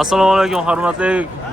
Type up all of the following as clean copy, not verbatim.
Assalomu alaykum hurmatli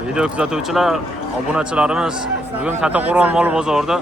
video kuzatuvchilar, obunachilarimiz. Bugun Kattaqo'rg'on mol bozorida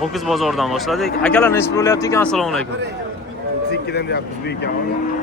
Ho'kiz bozoridan boshladik. Akalar nechta bo'lyapti ekan? Assalomu alaykum. 32 dan deyapmiz bu ekan.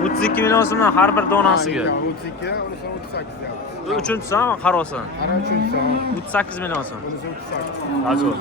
32 million so'mdan har bir donasiga. 32, unisi 38 deyapmiz. Bu uchinchisi ham qarosi. Qara uchinchisi ham. 38 million so'm. Unisi 38. Ajoyib.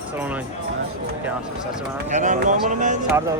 Assalomu alaykum. Kanal nomi nima? Sardor.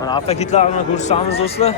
Mana avtokitlarni ko'rsatamiz do'stlar.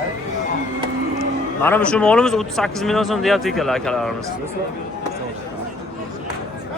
Mana bu shu molimiz 38 million so'm deyapti ekanlar akalarimiz.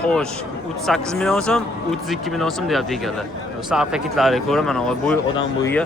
Xo'sh, 38 million so'm, 32 million so'm deyapti ekanlar. Do'stlar avtokitlariga ko'ra mana bu odam bo'yiga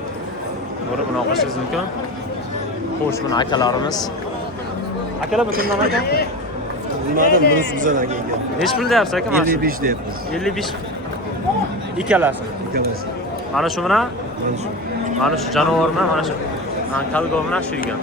ko'rib buni o'qishingiz mumkin. Xo'sh, buni akalarimiz. Akalar bu kimdan aka? Nimadan bunisi bizdan aka ekan. Nech pul deyapsiz aka? 55 deyapmiz. 55 ikkalasi. Ikkalasi. Mana shu bilan, Mana shu. mana shu jonivor bilan, mana shu kalgo bilan shu ekan.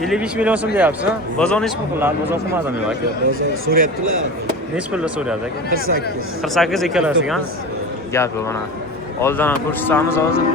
55 million so'm deyapsiz. Bozor nech pul qiladi? Bozor qilmadimi aka? Bozor so'rayaptilar. Nech pulda so'rayapti aka? 48. 48 ikkalasi ekan. Gap yo'q mana. Oldindan ko'rsatamiz hozir.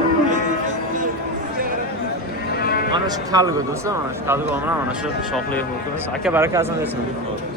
Mana shu kalgo do'stlar, mana shu kalgo bilan mana shu shoxli ho'kiz. Aka barakasini bersin.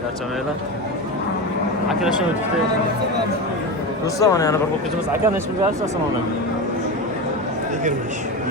Charchamaylar. Akalar shuni o'tibdi. Do'stlar mana yana bir ho'kizimiz. Aka nech pul berasiz asonan?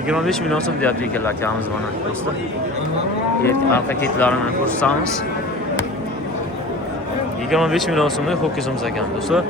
25 million so'm deyapti ekanlar akamiz mana do'stlar. Arqa ketlarini ko'rsatamiz. 25 million so'mlik ho'kizimiz ekan do'stlar.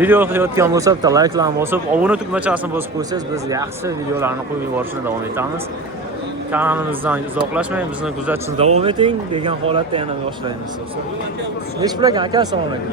Video yoqayotgan bo'lsa, bitta likelarni bosib, obuna tugmachasini bosib qo'ysangiz, biz yaxshi videolarni qo'yib yuborishni davom etamiz. Kanalimizdan uzoqlashmang, bizni kuzatishni davom eting degan holatda yana boshlaymiz do'stlar. Nech pul ekan aka? Assalomu alaykum.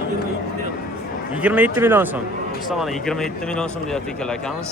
27 million so'm. Do'stlar mana 27 million so'm deyapti ekanlar akamiz.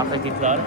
Arqa ketlar.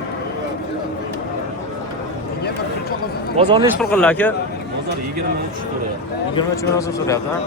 Bozor nech pul qildi aka? Bozor 23 so'rayapti. 23 million so'm so'rayapti, ha?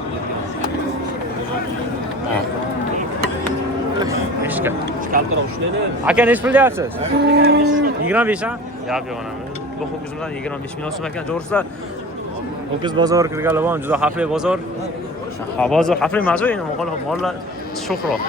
Eshka. Kaltira ushlaydi. Aka nech pul deyapsiz? 25 ha? Yap yo'q mana. Bu ho'kizimizdan 25 million so'm ekan. To'g'risi ho'kiz bozori kirganlar ham juda xavfli bozor. Ha, bozor xavfli emas, endi mollar sho'xroq.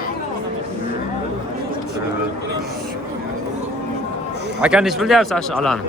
Aka nech pul deyapsiz shu alani?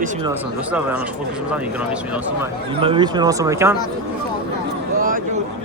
25 million so'm. Do'stlar, mana shu ho'kizimizdan 25 million so'm. 25 million so'm ekan.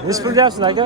Nech pul deyapsiz aka?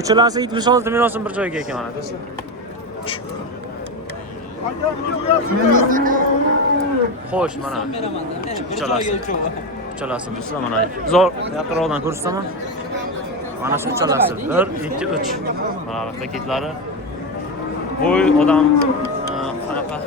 Uchalasi 76 million so'm bir joyga ekan mana do'stlar. Xo'sh, mana uchalasi do'stlar mana zo'r yaqinroqdan ko'rsataman. Mana shu uchalasi 1, 2, 3. Mana paketlari. Bo'y odam qanaqa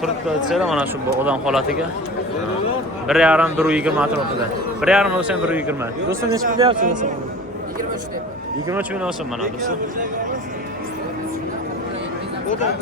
turibdi desanglar mana shu odam holatiga 1,5-1,20 atrofida. 1,5 bo'lsa ham 1,20. Do'stlar nech pul deyapsiz? 23 million so'm mana do'stlar.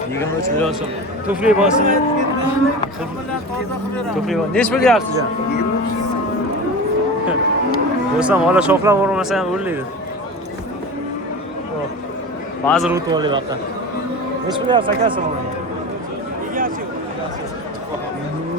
23 million so'm. Tufli bo'lsin. Tufli bo'lsin. Nech pul deyapsiz jon? Do'stlar, mola shoxlab o'rmasa ham o'llaydi. Ba'zi o'tib oldi vaqtda. Nech pul deyapsiz aka? Assalomu alaykum.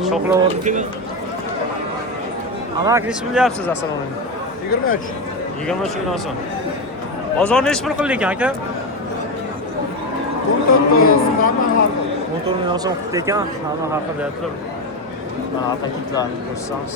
Shoxlab o'rdi. Amak nech pul deyapsiz? Assalomu alaykum. 23. 23 million so'm. Bozor nech pul qildi ekan aka? 14 million so'm qildi ekan. Hamma haqida deyaptilar. Mana paketlarni ko'rsatamiz.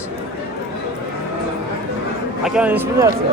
Aka nech pul deyapsiz?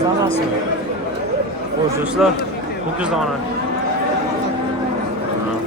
Sanasi. Xo'sh do'stlar, ho'kizlar mana.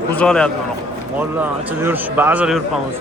Kuz olyapti mana. Mollar ichida yurish, ba'zida yurib qolamiz.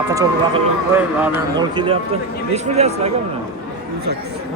Aqachoq vaqtga qo'y, mana mol kelyapti. Nech pul deyapsiz aka buni?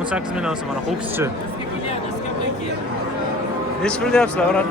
18 million so'm mana ho'kizchi. Nech pul deyapsizlar, o'rat?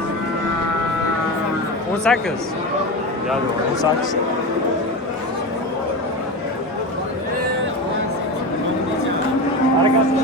18. Yo'q, 18. Harakatli.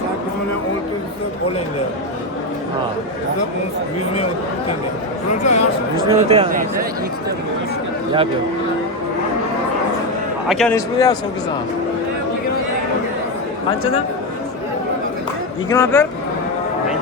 8 million 600 qo'lingda. Ha. Bizda 100 ming o'tgan. Shuncha yaxshi. 100 ming o'tyapti. Yo'q, yo'q. Aka nech pul deyapsiz ho'kizdan? Qanchadan? 21?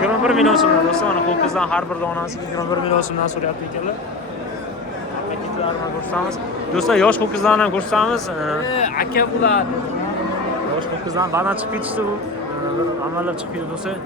21 million so'mdan do'stlar, mana ho'kizdan har bir donasi 21 million so'mdan so'rayapti ekanlar. Paketlarni ko'rsatamiz. Do'stlar, yosh ho'kizlarni ham ko'rsatamiz. Aka bular. Yosh ho'kizdan banan chiqib ketishdi bu. Amallar chiqib ketdi do'stlar.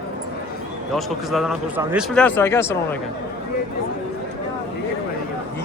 Yosh ho'kizlardan ham ko'rsatamiz. Nech pul deyapsiz aka? Assalomu alaykum.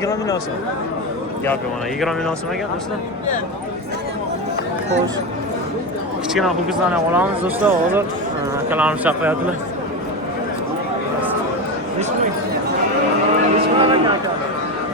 20 million so'm. Gap yo'q mana 20 million so'm ekan do'stlar. Xo'sh. Kichkina ho'kizlarni olamiz do'stlar. Hozir akalarimiz chaqiryaptilar.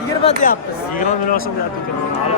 Yigirma deyapmiz. 20 million so'm deyapti ekan. Hali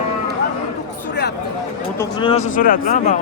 19 so'rayapti. 19 million so'm so'rayaptilar ha.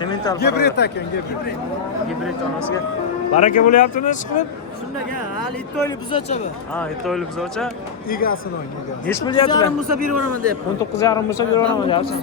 Semental. Gibrid ekan, gibrid. Gibrid onasiga. Baraka bo'lyaptimi ish qilib? Shundaga hali to'yli buzocha bu. Ha, to'yli buzocha. Egasini o'ying, egasi. Nechi pul deyaptilar? Yarim bo'lsa berib yuboraman deyapti. 19,5 bo'lsa beraman deyapsiz.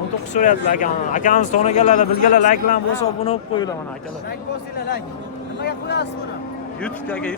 19 so'rayaptilar akamiz. Akamiz to'naganlar, bizgalar layklar bo'lsa obuna bo'lib qo'yinglar mana akalar. Like bo'lsanglar like. Nimaga qo'yasiz buni? YouTube aka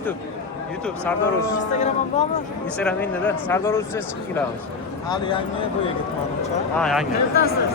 YouTube Sardor Uz. Instagram ham bormi? Instagram menda Sardor Uz chiqib kelamiz. Hali yangi bo'yi ketmanimcha. Ha, yangi. Qayerdasiz?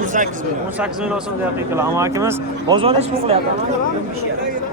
18 million. 18 million so'm deyapti ekan. Ammo akamiz bozorda ish qilyapti.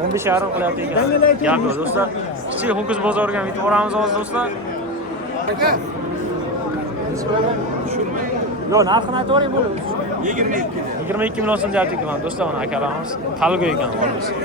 15,5 qilyapti ekan. Gap yo'q do'stlar. Kichik ho'kiz bozoriga bitib boramiz hozir do'stlar. Yo'q, narxini aytavering bo'ldi. 22 million so'm deyapti ekan do'stlar. Mana akalarimiz talgo ekan hozir.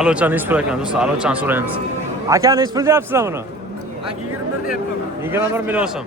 Alochani nechi pul ekan do'stlar? Alochani so'raymiz. Aka nechi pul deyapsizlar buni? Aka 21 deyapman. 21 million so'm.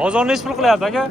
Bozor nechi pul qilyapti aka?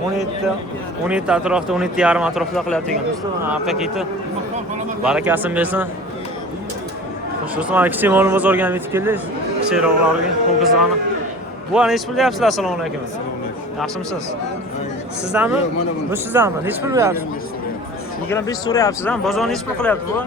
17 atrofda, 17,5 atrofida qilyapti ekan do'stlar. Mana arqa keti. Barakasini bersin. Xo'sh do'stlar, mana kichik mol bozorga ham yetib keldik. Kichikroqlarga, ho'kizlarni. Bu ana nechi pul deyapsizlar? Assalomu alaykum. Yaxshimisiz? Sizdanmi? Bu sizdanmi? Nechi pul beryapsiz? 25 so'rayapsiz ham. Bozor nechi pul qilyapti bu?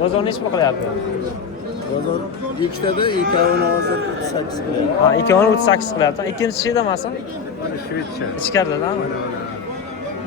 Bozor nechi pul qilyapti? Bozor ikkitada ikkovini hozir 38 qilyapti. Ha, ikkovini 38 qilyapti. Ikkinchisi cheda emasmi? Shvetscha. Ichkaridami?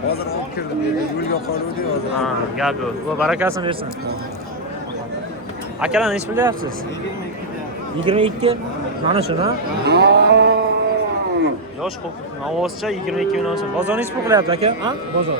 Hozir olib kirdim. Yo'lga qoluvdi hozir. Ha, gap yo'q. Bu barakasini bersin. Akalar nechi pul deyapsiz? 22. Mana shuni. Yosh ho'kiz, ovozcha 22 million so'm. Bozor nechi pul qilyapti aka? Ha? Bozor.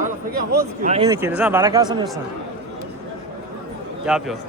Hali qilgan hozir. Ha, endi kelsan, barakasini bersin. Gap yo'q.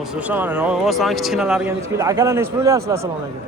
O'sha mana ovozdan kichkinalarga yetib keldi. Akalar nechi pul deyapsizlar? Assalomu alaykum.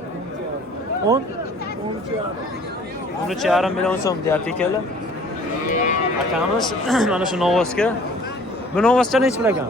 10? 13,5 million so'm deyapti ekanlar. Akamiz mana shu novosga. Bu novoscha nechi pul ekan?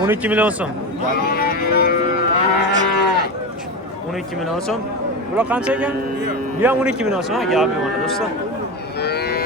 12 million so'm. 12 million so'm. Bular qancha ekan? Bu ham 12 million so'm, ha, gap yo'q mana do'stlar.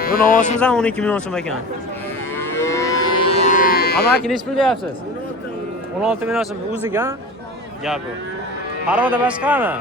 Bu novosimiz ham 12 million so'm ekan. Amaki nechi pul deyapsiz? 16 million so'm o'ziga, gap yo'q. Paroda boshqami?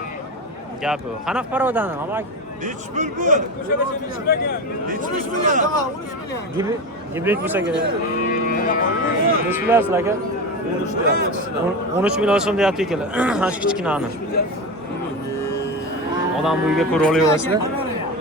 Gap yo'q. Qanaqa parodani, amaki? Nechi pul bu? Nechi million? Tamam, 13 million. Gibrid bo'lsa kerak. Nechi pul deyapsiz aka? 13 million so'm deyapti ekanlar. Mana shu kichkinani. Odam bu uyga ko'rib olaverasizlar.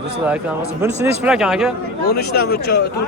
Do'stlar aytamiz. Bunisi nechi pul ekan aka? 13 dan 4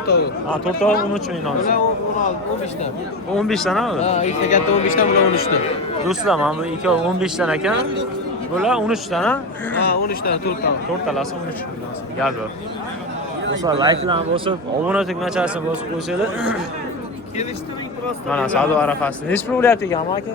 tavuq. Ha, 4 ta 13 million. Bular 16, 15 dan. 15 dan mi? Ha, ikkita katta 15 dan, bular 13 dan. Do'stlar, mana bu ikkovi 15 dan ekan. Bular 13 dan, ha? Ha, 13 dan 4 tavuq. To'rtalasi 13 million. Gap yo'q. Do'stlar, layklarni bosib, obuna tugmachasini bosib qo'ysanglar. Kelishtiring prosta. Mana savdo arafasi. Nechi pul bo'lyapti ekan aka?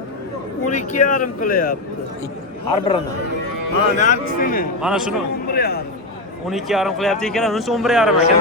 12,5 qilyapti. Har birini. Ha, narxini. Mana shuni 1,5. 12,5 qilyapti ekan, unisi 11,5 ekan.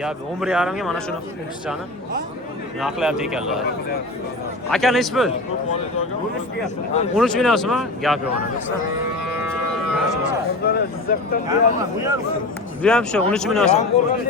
Gap 11,5 ga mana shuni o'qishchani nima qilyapti ekanlar. Aka nechi pul? 13 million so'm, gap yo'q mana do'stlar. Bu ham shu 13 million so'm.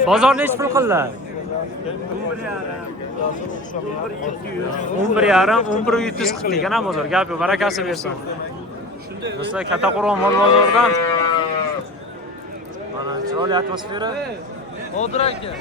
Bozor nechi pul qildilar? 11,5, 11,700 qildi ekan bozor. Gap yo'q, barakasi bersin. Do'stlar, Kattaqo'rg'on mol bozoridan mana chiroyli atmosfera. Qodir aka.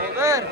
Qodir.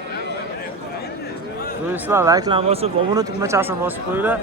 Do'stlar, layklarni bosib, obuna tugmachasini bosib qo'yinglar.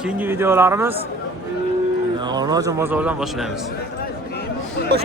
Keyingi videolarimiz Onajon bozoridan boshlaymiz. Bosh.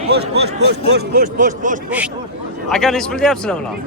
Aka nechi pul deyapsizlar bular?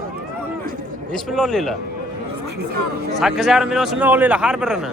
Nechi pul olinglar? 8,5 million so'mdan olinglar har birini.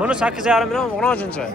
Buni 8,5 million Onojincha.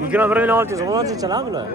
21 million 600 Onojinchalar bular.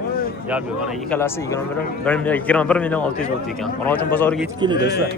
Gap yo'q, mana ikkalasi 21 million 600 bo'ldi ekan. Onojin bozoriga yetib keldik do'stlar.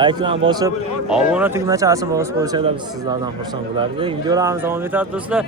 Layklarni bosib, obuna tugmachasini bosib qo'ysanglar biz sizlardan xursand bo'lardik. Videolarimiz davom etadi do'stlar.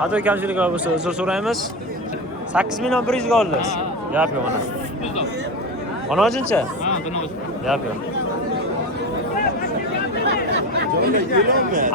Xato kamchiliklar bo'lsa uzr so'raymiz. 8 million 100 ga oldingiz. Gap yo'q mana. Onojincha? Ha, buni o'zi. Gap yo'q.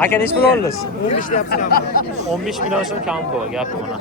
Aka nechi pul oldingiz? 15 deyapsizlarmi? 15 million so'm kam bu, gap yo'q mana.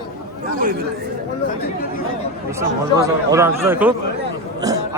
Bozor odam juda ko'p.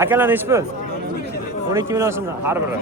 Akalar nechi pul? 12 million so'mdan har biri.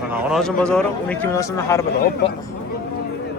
Mana Onojin bozori 12 million so'mdan har biri. Hoppa.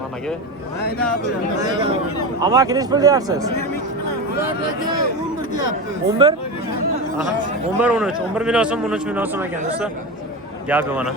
Managa. Ammo aka nechi pul deyapsiz? 11? Aha, 11 13, 11 million so'm, 13 million so'm ekan do'stlar. Gap yo'q mana.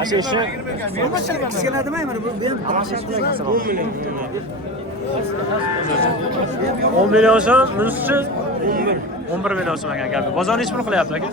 Asha ishi. Kichkina demayman, bu ham Ammo ish bilan kelsa 10 million so'm, bunisi 11 million so'm ekan gap yo'q. Bozor nechi pul qilyapti aka?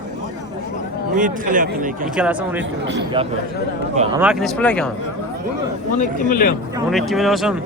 17 qilyapti lekin. Ikkalasi 17 million so'm gap yo'q. Ammo aka nechi pul ekan? 12 million. 12 million so'm.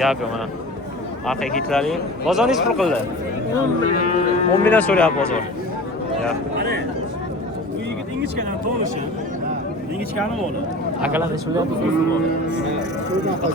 Gap yo'q mana. Arqa kitlari. Bozor nechi pul qildi? 10 million so'rayapti bozor. Gap. Bu yigit ingichkadan to'g'rishi. Ingichkani bo'ldi. Akalar nechi pul deyapti?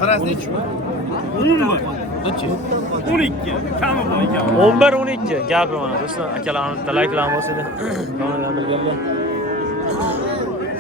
Qarasi nechi? 12. Kami bor ekan. 11 12 gap yo'q mana do'stlar. Akalarimiz likelar bo'lsa edi. Kanalimizga bilganlar.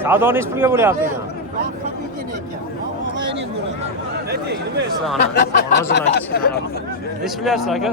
Savdo nechi pulga bo'lyapti ekan? Sana. Hozirlar kichkina. Nechi bilyapsiz aka?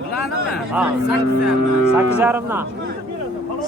Bularnimi? Ha. 8,5. 8,5 dan.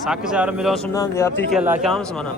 8,5 million so'mdan deyapti ekanlar akamiz mana.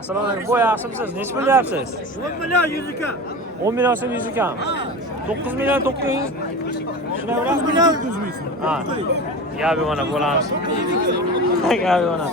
Assalomu alaykum. Bu yaxshimisiz? Nechi pul deyapsiz? 10 million 100 ekan. 10 million so'm 100 ekan. 9 million 900. Shunday 9 million 100 ming. Ha. Gap yo'q mana bo'lamiz. Gap yo'q mana.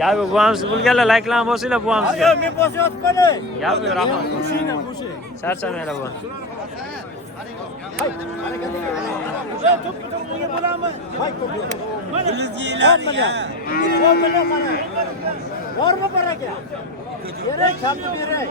Gap yo'q bo'lamiz. Bo'lganlar likelarni bosinglar bo'lamiz. Yo'q, men bosayotibman. Gap yo'q, rahmat. Qo'shinglar, qo'shing. Charchamanglar bu. To'p-to'pga bo'lami? Voy, to'p. Mana 10 million. 10 million mana. Bormi baraka? Beray, kamni beray.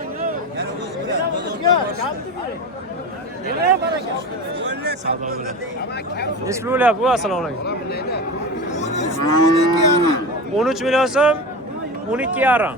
Yo'q, kamni beray. Beray baraka. Nechi pul bo'lyapti bu? Assalomu alaykum. 13 million so'm, 12,5.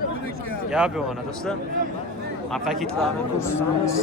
Gap yo'q mana do'stlar. Arqa kitlarni ko'rsatamiz.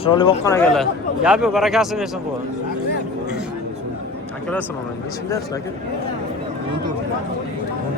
Chiroyli boqqan akalar. Gap yo'q, barakasi bersin bu. Akalar assalomu alaykum. Nechi pul deyapsiz aka?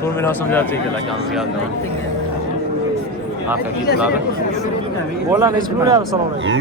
14 million so'm deyapti akalar akamiz geldi. Arqa kitlari. Bo'lar nechi pul bo'lyapti? Assalomu alaykum. 10,5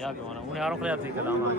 gap yo'q mana. 10,5 qilyapti akalar mana.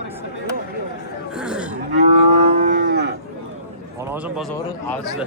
Onojin bozori avjida.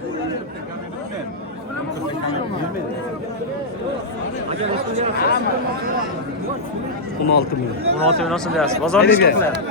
Aka nechi pul deyapsiz? 16 million. 16 million so'm deyapsiz. Bozor nechi pul qilyapti?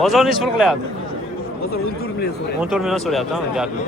Bozor nechi pul qilyapti? Bozor 14 million so'rayapti. 14 million so'rayapti, ha, gap yo'q.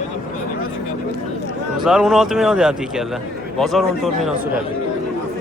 O'zlari 16 million deyapti ekanlar. Bozor 14 million so'rayapti.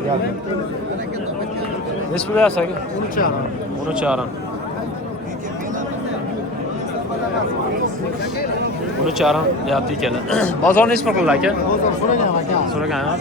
Gap yo'q. Nechi pul deyapsiz aka? 13,5. 13,5. 13,5 deyapti ekanlar. Bozor nechi pul qildi aka? Bozor so'ragan aka. So'raganmi?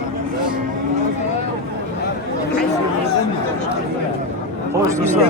Xo'sh, do'stlar.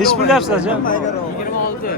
Nechi pul deyapsiz aka? 26.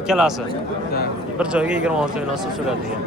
Ikkalasi. Bir joyga 26 million so'm so'radi degan.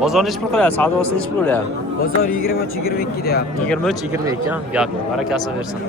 Bozor nechi pul qilyapti? Savdosi nechi pul bo'lyapti? Bozor 23-22 deyapti. 23-22 ha, gap yo'q. Barakasini bersin.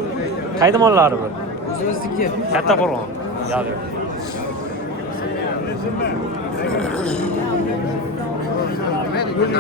Qayda mollari bu? O'zimizniki. Katta Qo'rg'on. Gap yo'q.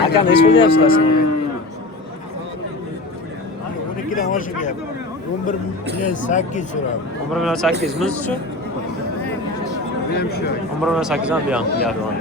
Aka nechi pul deyapsiz? 12 dan oshib gap. 11 million 8 so'radi. 11 million 800 mizchi? 11 million 8 dan buyon gap yo'q.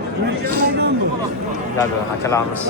Gap yo'q, akalarimiz.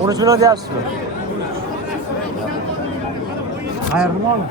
13 million deyapsizmi? Qayerni moli?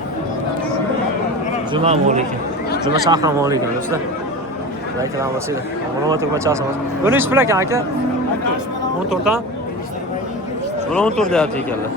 Juma moli ekan. Juma shahri moli ekan do'stlar. Likelar bo'lsa, ma'lumot ko'chasi. Buni ish pul ekan aka? 14 dan. Buni 14 deyapti ekanlar.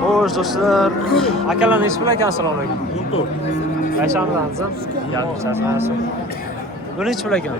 Xo'sh do'stlar, akalar nechi pul ekan? Assalomu alaykum. 14. Qayshamiz? Yaxshisiz. Buni nechi pul ekan?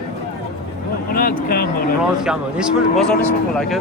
16 kam bor. 16 kam. Nechi pul? Bozor nechi pul aka?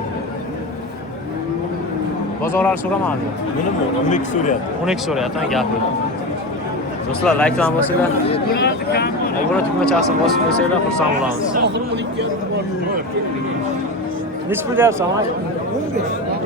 bozorlar so'ramadi. Nima? 12 so'rayapti. 12 so'rayapti, gap yo'q. Do'stlar, like bilan bo'lsanglar, obuna tugmachasini bosib qo'ysanglar, xursand bo'lamiz. Nech pul deyapsan, amaki?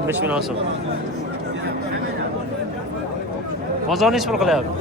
15 million so'm. Bozor nech pul qilyapti?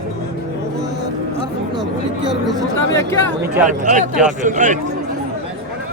12,5. Gap yo'q.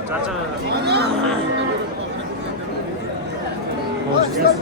Charchamayman.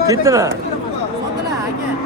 Ketdimi?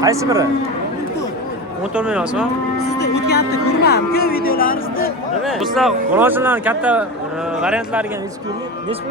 Qaysi biri? 14 million so'm. Sizni o'tgan hafta ko'rmadim-ku videolaringizni. Nima? Do'stlar, murojaatlarning katta variantlariga nech pul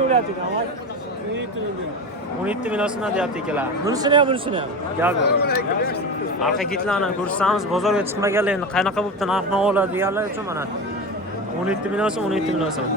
bo'lyapti ekan, amaki? 17 million so'mdan deyapti ekanlar. Bunisini ham. Gap yo'q. Arqa kitlarni ko'rsatamiz, bozorga chiqmaganlar endi qanaqa bo'pti narx-navo oladi deganlar uchun mana 17 million so'm.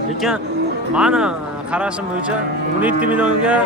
Lekin meni qarashim bo'yicha 17 millionga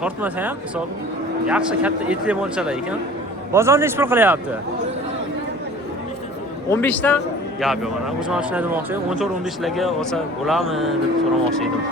tortmasa ham hisob yaxshi katta etli molchalar ekan. Bozor nech pul qilyapti? 15 dan? Gap yo'q mana. O'zim ham shunday demoqchi edim. 14-15 larga olsa bo'ladimi deb so'ramoqchi edim.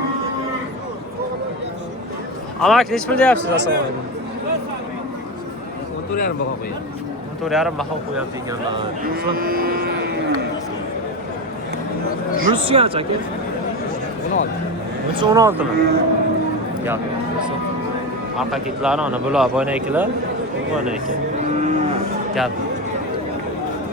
Amaki nech pul deyapsiz asosan? 14,5 baho qo'yadi. 14,5 baho qo'yapti ekanlar. Bunisi qancha aka? 16. 16 mi? Gap yo'q. Arqa kitlari ana bular boynakilar, boynaki. Gap.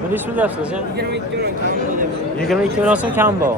Buni nech pul deyapsiz? 22 million so'm kam bor.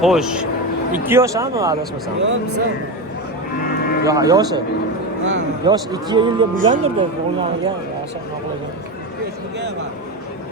Xo'sh, 2 yoshmi adashmasam? Yo'q, yoshi. Yosh 2 yilga bo'lgandir-da, bo'lganiga yaxshi aqlagan.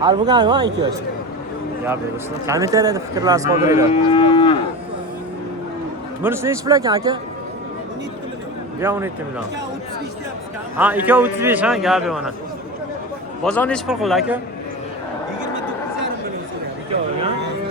Har bo'lganmi 2 yosh? Gap yo'q. Kommentariyada fikrlaringizni qoldiringlar. Bunisi nech pul ekan aka? 17 million. Ha, 2.35 ha, gap yo'q mana. Bozor nech pul qildi aka? 29,5 million so'rayapti.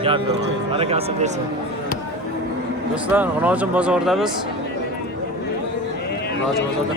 Gap yo'q. Barakasi bersin. Do'stlar, G'unojin bozorida biz. G'unojin bozorida.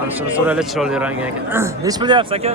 Ana shuni so'raylar chiroyli rangi ekan. Nech pul deyapsiz aka?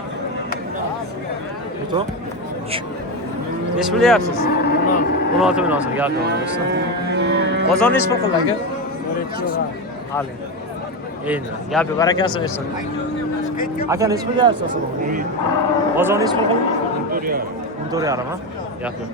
Yo'q. Nech pul deyapsiz? 16 million so'm, gap yo'q do'stlar. Bozor nech pul qildi aka? 12. Hali. Endi, gap yo'q, barakasi bersin. Aka nech pul deyapsiz asosan? Bozor nech pul qildi? 14,5 ha? Gap yo'q.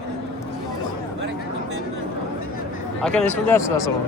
Aka nech pul deyapsiz asosan?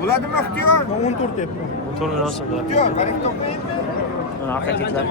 Bo'ladimi ixtiyor? 14 deyapman. 14 million so'm deyapti. Ixtiyor, qarang topmaydi. Mana arqa ketlar.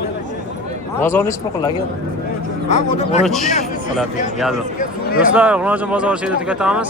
Bozor nech pul qildi aka? 13 qilyapti. Gap yo'q. Do'stlar, G'unojin bozori yerda tugatamiz.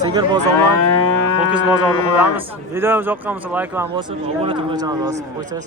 Sigir bozorlar, ho'kiz bozorini qo'yamiz. Videomiz yoqqan bo'lsa like bilan bosib, obuna tugmachani bosib qo'ysangiz,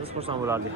biz xursand bo'lardik.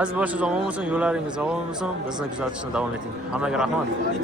Aziz boshsiz omon bo'lsin, yo'llaringiz omon bo'lsin. Bizni kuzatishni davom eting. Hammaga rahmat.